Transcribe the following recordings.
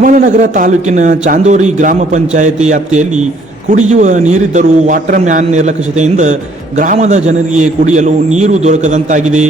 ಕಮಲನಗರ ತಾಲೂಕಿನ ಚಾಂದೋರಿ ಗ್ರಾಮ ಪಂಚಾಯತಿ ವ್ಯಾಪ್ತಿಯಲ್ಲಿ ಕುಡಿಯುವ ನೀರಿದ್ದರೂ ವಾಟರ್ ಮ್ಯಾನ್ ನಿರ್ಲಕ್ಷ್ಯತೆಯಿಂದ ಗ್ರಾಮದ ಜನರಿಗೆ ಕುಡಿಯಲು ನೀರು ದೊರಕದಂತಾಗಿದೆ.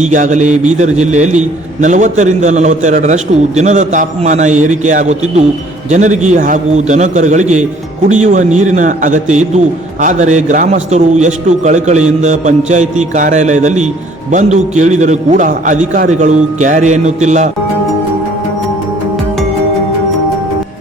ಈಗಾಗಲೇ ಬೀದರ್ ಜಿಲ್ಲೆಯಲ್ಲಿ 40ರಿಂದ 42ರಷ್ಟು ದಿನದ ತಾಪಮಾನ ಏರಿಕೆಯಾಗುತ್ತಿದ್ದು ಜನರಿಗೆ ಹಾಗೂ ದನಕರುಗಳಿಗೆ ಕುಡಿಯುವ ನೀರಿನ ಅಗತ್ಯ ಇದ್ದು, ಆದರೆ ಗ್ರಾಮಸ್ಥರು ಎಷ್ಟು ಕಳಕಳಿಯಿಂದ ಪಂಚಾಯಿತಿ ಕಾರ್ಯಾಲಯದಲ್ಲಿ ಬಂದು ಕೇಳಿದರೂ ಕೂಡ ಅಧಿಕಾರಿಗಳು ಕ್ಯಾರೆ ಎನ್ನುತ್ತಿಲ್ಲ.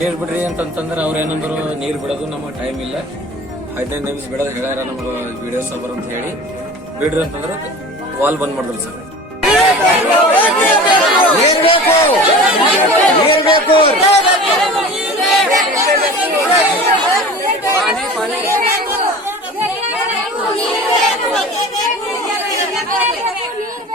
ನೀರ್ ಬಿಡ್ರಿ ಅಂತಂದ್ರೆ ಅವ್ರ ಏನಂದ್ರು ನೀರ್ ಬಿಡೋದು ನಮಗೆ ಟೈಮ್ ಇಲ್ಲ, 15 ನಿಮಿಷ ಬಿಡೋದು ಹೇಳ್ಯಾರ ನಮ್ಗೆ ವಿಡಿಯೋ ಸಬರ್ ಅಂತ ಹೇಳಿ ಬಿಡ್ರಿ ಅಂತಂದ್ರೆ ವಾಲ್ ಬಂದ್ ಮಾಡಿದ್ರು ಸರ್.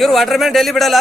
ಇವ್ರು ವಾಟರ್ ಮ್ಯಾನ್ ಡೈಲಿ ಬಿಡಲ್ಲ,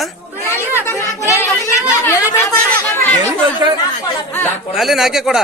ಅಲ್ಲಿ ನಾಕೆ ಕೊಡ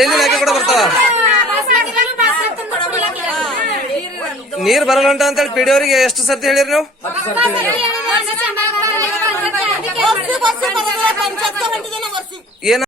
ಡೈಲಿ ನಾಕೆ ಕೊಡ ಬರ್ತಾವ. ನೀರ್ ಬರಲ್ಲ ಅಂತ ಹೇಳಿ ಪಿಡಿ ಅವರಿಗೆ ಎಷ್ಟು ಸರ್ತಿ ಹೇಳಿರಿ ನೀವು? ಏನ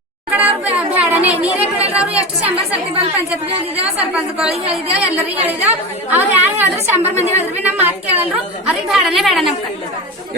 ಬೇಡನೆ ನೀರೇ ಬಿಡಲ್ಲ. ಅವ್ರು ಎಷ್ಟು 100 ಸರ್ತಿ ಬಂದು ಪಂಚಾಯತ್ಗೆ ಹೇಳಿದೇವ, ಸರ್ಪಂಚ್ಗಳಿಗೆ ಹೇಳಿದೇವ, ಎಲ್ಲರಿಗೂ ಹೇಳಿದೇವ. ಅವ್ರು ಯಾರು ಹೇಳಿದ್ರು 100 ಮಂದಿ ಹೇಳಿದ್ರು ನಮ್ಮ ಮಾತು ಕೇಳಲ್ರು. ಅವ್ರಿಗೆ ಬೇಡನೆ ಬೇಡ ನಮ್ಗೆ.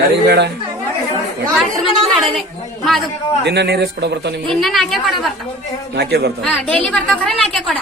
ಯಾರಿಗೆ ಬೇಡ? ವಾಟರ್ ಮನೆ ಬೇಡನೆ. ಮಾದು ದಿನ ನೀರ್ ಎಷ್ಟು ಕೊಡ ಬರ್ತಾವ ನಿಮ್ಗೆ? ದಿನ ನಾಕೆ ಕೊಡ ಬರ್ತಾವ. ನಾಕೆ ಬರ್ತಾವ ಡೈಲಿ ಬರ್ತಾವ ಖರೆ ನಾಕೆ ಕೊಡ.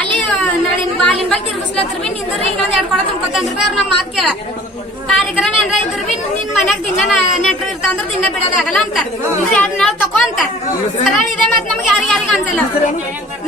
ಅಲ್ಲಿ ಬಾಲಿನ ಬಲ್ ತಿರ್ಗಿಸ್ಲತ್ರ ಬಿ ನಿಂದ್ರಿ ಇನ್ನೊಂದ್ 2 ಕೊಡ ತುಂಬ್ಕೊತಂದ್ರ ಬಿ ಅವ್ರು ನಮ್ಮ ಮಾತು ಕೇಳ. ಕಾರ್ಯಕ್ರಮ ಏನಾರ ಇದ್ರು ಬಿ ನಿನ್ ಮನ್ಯಾಗ ದಿನ ನೆಟ್ರು ಇರ್ತಾವಂದ್ರ ದಿನ ಬಿಡೋದಾಗಲ್ಲ ಅಂತ. ಇದು 2 ನಾವ್ ತಕೋ ಅಂತ ಸರಳ ಇದೆ. ಮತ್ ನಮ್ಗೆ ಯಾರಿಗಾರಿಗ ಅನ್ಸಲ್ಲ.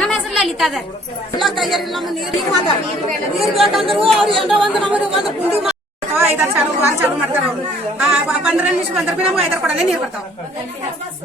ನಮ್ಮ ಹೆಸರು ಲಲಿತಾ ಅದ. ಚಾಲು ಮಾಡ್ತಾರ. 15 ನಿಮಿಷ ಬಂದ್ರ ಬಿ ನಮ್ಗೆ 5 ಕೊಡಲೇ ನೀರ್ ಬರ್ತಾವ.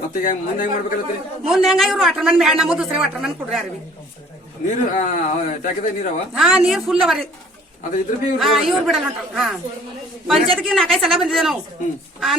ಮುಂದೆ ಹೆಂಗ ಇವ್ರು ವಾಟರ್ ಮ್ಯಾನ್ ಬೇಡ, ನಮ್ಗೆ ದೂಸರೆ ವಾಟರ್ ಮ್ಯಾನ್ ಕೊಡ್ರಿ ಯಾರು ಬಿ ನೀರು ನೀರವ. ನೀರ್ ಫುಲ್ ಅವರಿ ಇವ್ರು ಬಿಡಲ್ಲ ಹೊಂಟ್ರ. ಪಂಚಾಯತ್ಗೆ 4-5 ಸಲ ಬಂದಿದೆ ನಾವು.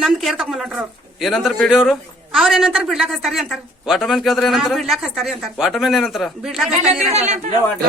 ನಮ್ದು ಕೇರ್ ತಗೊಂಬಲ್ಲ ಹೊಂಟ್ರ ಅವ್ರು. ಏನಂತಾರ ಪಿಡಿ ಅವರು? ಅವ್ರೇನಂತಾರ ಬಿಡ್ಲಾಕ್ ಹಚ್ತಾರಿ ಅಂತಾರ. ವಾಟರ್ ಮ್ಯಾನ್ ಕೇಳಿದ್ರೆ ಏನಂತಾರ? ಬಿಡ್ಲಾಕ್ ಹಚ್ತಾರಿ ಅಂತಾರ. ವಾಟರ್ ಮ್ಯಾನ್ ಏನಂತಾರ? ಬಿಡ್ಲಾಕ್ ಹಚ್ತಾರಿ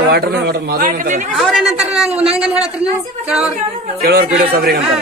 ವಾಟರ್ ಮ್ಯಾನ್ ವಾಟರ್ ಮಾಧವ ಅಂತಾರ. ಅವ್ರೇನಂತಾರ ನಂಗೇನ್ ಹೇಳತ್ರಿ ನೀವು? ಕೇಳೋರ್ ಪಿಡಿ ಸಾಬ್ರಿಗೆ ಅಂತಾರ.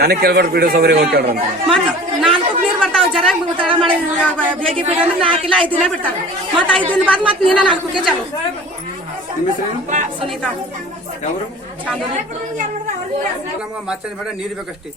ನನಗೆ ಕೇಳ್ಬಾರ್ದು, ಪಿಡಿ ಸಾಬ್ರಿಗೆ ಹೋಗಿ ಕೇಳ್ರ ಅಂತ. ಮತ್ 4 ನೀರ್ ಬರ್ತಾವ. ಜರ ತಡ ಮಾಡಿ ಬೇಗಿ ಬಿಡ 4 ಇಲ್ಲ 5 ದಿನ ಬಿಡ್ತಾರ. ಮತ್ 5 ದಿನ ಬಾದ್ ಮತ್ ನೀನ 4ಕ್ಕೆ ಚಾಲು. ಸುನೀತಾ ನಮ್ಗೆ ಮಾತಾಡಿ ಬೇಡ, ನೀರು ಬೇಕಷ್ಟೇ.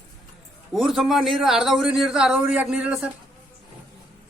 ಊರು ತುಂಬ ನೀರು, ಅರ್ಧ ಊರಿಗೆ ನೀರು, ಅರ್ಧ ಊರಿಗೆ ಯಾಕೆ ನೀರಿಲ್ಲ ಸರ್?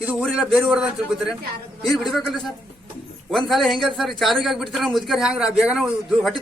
ಇದು ಊರಿಲ್ಲ ಬೇರೆ ಊರದ ಅಂತ ತಿಳ್ಕೊತಾರೆ. ನೀರು ಬಿಡ್ಬೇಕಲ್ರಿ ಸರ್? ಒಂದ್ಸಲ ಹೆಂಗ ಸರ್ ಚಾರಿಗೆ ಆಗಿ ಬಿಡ್ತಾರೆ. ಮುದ್ಕರ್ ಹೆಂಗ್ರ ಬೇಗನ ಹೊಟ್ಟಿ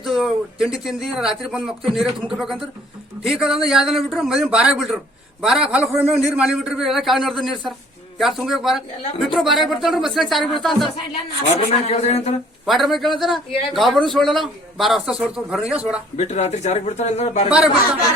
ತಿಂಡಿ ತಿಂದಿ ರಾತ್ರಿ ಬಂದ್ ಮಕ್ಳು ನೀರೇ ತುಂಬ್ಕೋಬೇಕಂತ ಠೀಕ್ ಅದಂದ್ರೆ 2 ದಿನ ಬಿಟ್ರು ಮದ್ವೆ ಬಾರಾಗ ಬಿಟ್ರು. ಬಾರಾಗ ಹೊಲಕ್ಕೆ ಹೋಗಿ ನೀರು ಮಾಡಿ ಬಿಟ್ರು. ಎಲ್ಲ ಕಾಳು ನಡೆದ ನೀರು ಸರ್ ಯಾರು ತುಂಬೇಕು ಬಾರ ಬಿಟ್ರು. ಬಾರಾಗ ಬಿಡ್ತಾರ ಮಸ್ಲ ಚಾರಿ ಬಿಡ್ತಾ ಅಂತಾರ. ವಾಟರ್ ಮ್ಯಾನ್ ಕೇಳ್ತಾರ ಗಾಬರು ಸೋಡಲ್ಲ 12 ವಾಜता ಸೋಡ್ತಾವ. ಭರಣಿಗೆ ಸೋಡ ಬಿಟ್ಟು ರಾತ್ರಿ ಚಾರಿಗೆ ಬಿಡ್ತಾರೆ. ಬಾರಾಗ ಬಿಡ್ತಾರ.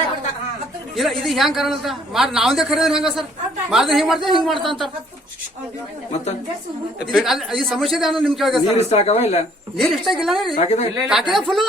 ಇಲ್ಲ ಇದು ಹೆಂಗ್ ಕಾರಣ ಅಂತ ಮಾಡಿ ನಾವಂದೇ ಖರೀದಿ ಹೆಂಗ ಸರ್? ಮಾಡಿದ್ರೆ ಹಿಂಗ್ ಮಾಡ್ತೇವೆ ಹಿಂಗ್ ಮಾಡ್ತಾ ಅಂತಾರ. ಈ ಸಮಸ್ಯೆ ಇದೆ ನಿಮ್ ಕೇಳ ನೀರು ಇಷ್ಟ ಆಗವ ಇಲ್ಲ? ನೀರ್ ಇಷ್ಟ ಆಗಿಲ್ಲ ಹಾಕಿದ ಫುಲ್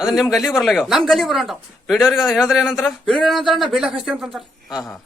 ಅದ್ರ ನಿಮ್ ಗಲ್ಲಿ ಬರ್ಲಾಗ ನಮ್ ಗಲ್ಲಿ ಬರೋಂಟಾವ್. ಪಿಡಿ ಅವ್ರಿಗೆ ಹೇಳಿದ್ರೆ ಏನಂತಾರ? ಬಿಡ ಏನಂತಾರ ಬಿಡ್ಲಾಕ್ ಹಸ್ತಿ ಅಂತಂತಾರ.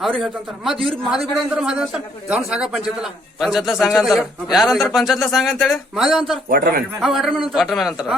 ಅವ್ರಿಗೆ ಹೇಳ್ತಂತಾರ. ಮತ್ ಇವ್ರಿಗೆ ಮಾದಿ ಬಿಡ ಅಂತಾರ. ಮಾದಿ ಅಂತಾರ ಜವನ್ ಸಾಗ ಪಂಚಾಯತ್ಲ ಸಂಘ ಅಂತಾರ. ಯಾರಂತಾರ ಪಂಚಾಯತ್ಲ ಸಂಘ ಅಂತೇಳಿ? ಮಾದಿ ಅಂತಾರ. Water man water man water man ಅಂತಾರ.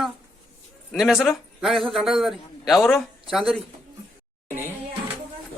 ನಿಮ್ ಹೆಸರು? ನನ್ನ ಹೆಸರು ದಂಡದಾರಿ. ಯಾವರು? ಚಾಂದರಿ.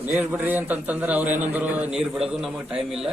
ನೀರ್ ಬಿಡ್ರಿ ಅಂತಂದ್ರೆ ಅವ್ರ ಏನಂದ್ರು ನೀರ್ ಬಿಡೋದು ನಮಗೆ ಟೈಮ್ ಇಲ್ಲ,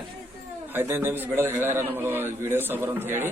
15 ನಿಮಿಷ ಬಿಡೋದು ಹೇಳ್ಯಾರ ನಮಗ ವಿಡಿಯೋ ಸಬರ್ ಅಂತ ಹೇಳಿ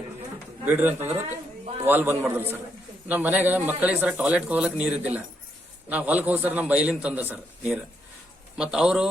ಬಿಡ್ರಿ ಅಂತಂದ್ರೆ ವಾಲ್ ಬಂದ್ ಮಾಡಿದ್ರು ಸರ್. ನಮ್ ಮನ್ಯಾಗ ಮಕ್ಕಳಿಗೆ ಸರ್ ಟಾಯ್ಲೆಟ್ ಹೋಗ್ಲಕ್ ನೀರ್ ಇದ್ದಿಲ್ಲ. ನಾವ್ ಹೊಲಕ್ ಹೋಗಿ ಸರ್ ನಮ್ ಬೈಲಿಂದ ತಂದ ಸರ್ ನೀರ್. ಮತ್ ಅವರು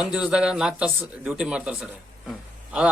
1 ದಿವಸದಾಗ 4 ತಾಸು ಡ್ಯೂಟಿ ಮಾಡ್ತಾರ ಸರ್.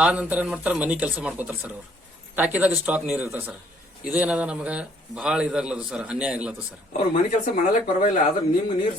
ಆ ನಂತರ ಏನ್ ಮಾಡ್ತಾರ ಮನಿ ಕೆಲಸ ಮಾಡ್ಕೋತಾರ ಸರ್. ಅವ್ರು ಟಾಕಿದಾಗ ಸ್ಟಾಕ್ ನೀರ್ ಇರ್ತಾರ ಸರ್. ಇದೇನದ ನಮಗ ಬಹಳ ಇದಾಗ್ಲದು ಸರ್, ಅನ್ಯಾಯ ಆಗ್ಲತ್ತು ಸರ್. ಅವ್ರ ಮನೆ ಕೆಲಸ ಮಾಡಲಕ್ ಪರವಾಗಿಲ್ಲ, ಆದ್ರೆ ನಿಮ್ಗೆ ನೀರ್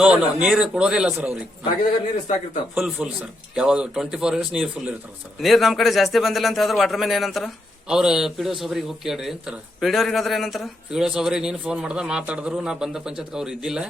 ನೋ ನೀರ್ ಕೊಡೋದಿಲ್ಲ ಸರ್. ಅವ್ರಿಗೆ ಟಾಕಿದಾಗ ನೀರ್ ಸ್ಟಾಕ್ ಇರ್ತಾವ ಫುಲ್ ಸರ್. ಯಾವಾಗ 24 hours ನೀರ್ ಫುಲ್ ಇರ್ತಾರ ಸರ್. ನೀರ್ ನಮ್ ಕಡೆ ಜಾಸ್ತಿ ಬಂದಿಲ್ಲ ಅಂತ ಹೇಳಿದ್ರೆ ವಾಟರ್ ಮ್ಯಾನ್ ಏನಂತಾರ? ಅವ್ರ ಪಿಡಿಒ ಸಾಬ್ರಿಗೆ ಹೋಗಿ ಕೇಳ್ರಿ ಅಂತಾರ. ಪಿಡಿ ಅವ್ರಿಗೆ ಆದ್ರೆ ಏನಂತಾರ? ಪಿಡಿಒ ಸಾಬ್ರಿಗೆ ನೀನ್ ಫೋನ್ ಮಾಡ್ದ ಮಾತಾಡಿದ್ರು. ನಾ ಬಂದ ಪಂಚಾಯತ್ ಅವ್ರು ಇದ್ದಿಲ್ಲ.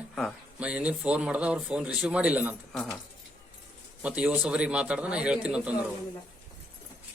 ಹಿಂದಿನ ಫೋನ್ ಮಾಡ್ದ, ಅವ್ರ ಫೋನ್ ರಿಸೀವ್ ಮಾಡಿಲ್ಲ ನಂತ. ಮತ್ತೆ ಇವ ಸಾಬ್ರಿಗೆ ಮಾತಾಡ್ದ ನಾ ಹೇಳ್ತೀನಿ ಅಂತಂದ್ರು.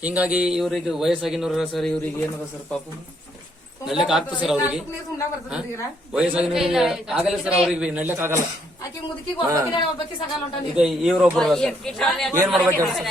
ಹಿಂಗಾಗಿ ಇವ್ರಿಗೆ ವಯಸ್ಸಾಗಿನವ್ರ ಸರ್, ಇವ್ರಿಗೆ ಏನದ ಸರ್ ಪಾಪ ನಡ್ಲಕ್ ಆಗ್ತದೆ ಸರ್ ಅವ್ರಿಗೆ ವಯಸ್ಸಾಗಿ ಆಗಲ್ಲ ಸರ್ ಅವ್ರಿಗೆ ನಡ್ಲಕ್ ಆಗಲ್ಲ. ಈಗ ಇವ್ರೊಬ್ರು ಏನ್ ಮಾಡ್ಬೇಕು ಹೇಳಿ ಸರ್?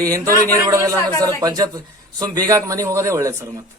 ಈಗ ಇಂಥವ್ರಿಗೆ ನೀರ್ ಬಿಡೋದಿಲ್ಲ ಅಂದ್ರೆ ಸರ್ ಪಂಚಾಯತ್ ಸುಮ್ ಬೀಗಾಕ್ ಮನೆಗೆ ಹೋಗೋದೇ ಒಳ್ಳೇದು ಸರ್. ಮತ್ತೆ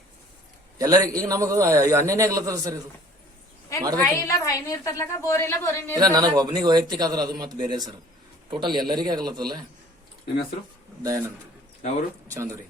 ಎಲ್ಲರಿಗೆ ಈಗ ನಮಗ ಅನ್ಯನೇ ಆಗ್ಲತ್ತದ ಸರ್ ಇದು. ಇಲ್ಲ ನನಗೆ ಒಬ್ಬನಿಗೆ ವೈಯಕ್ತಿಕ ಆದ್ರೆ ಅದು ಮತ್ತೆ ಬೇರೆ ಸರ್. ಟೋಟಲ್ ಎಲ್ಲರಿಗೆ ಆಗ್ಲತ್ತಲ್ಲ. ನಿಮ್ಮ ಹೆಸರು? ದಯಾನಂದ್. ಯಾವರು? ಚಾಂದೂರಿ.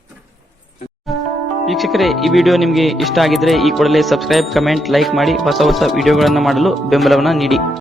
ವೀಕ್ಷಕರೇ, ಈ ವಿಡಿಯೋ ನಿಮಗೆ ಇಷ್ಟ ಆಗಿದ್ರೆ ಈ ಕೂಡಲೇ ಸಬ್ಸ್ಕ್ರೈಬ್, ಕಮೆಂಟ್, ಲೈಕ್ ಮಾಡಿ ಹೊಸ ಹೊಸ ವಿಡಿಯೋಗಳನ್ನು ಮಾಡಲು ಬೆಂಬಲವನ್ನ ನೀಡಿ.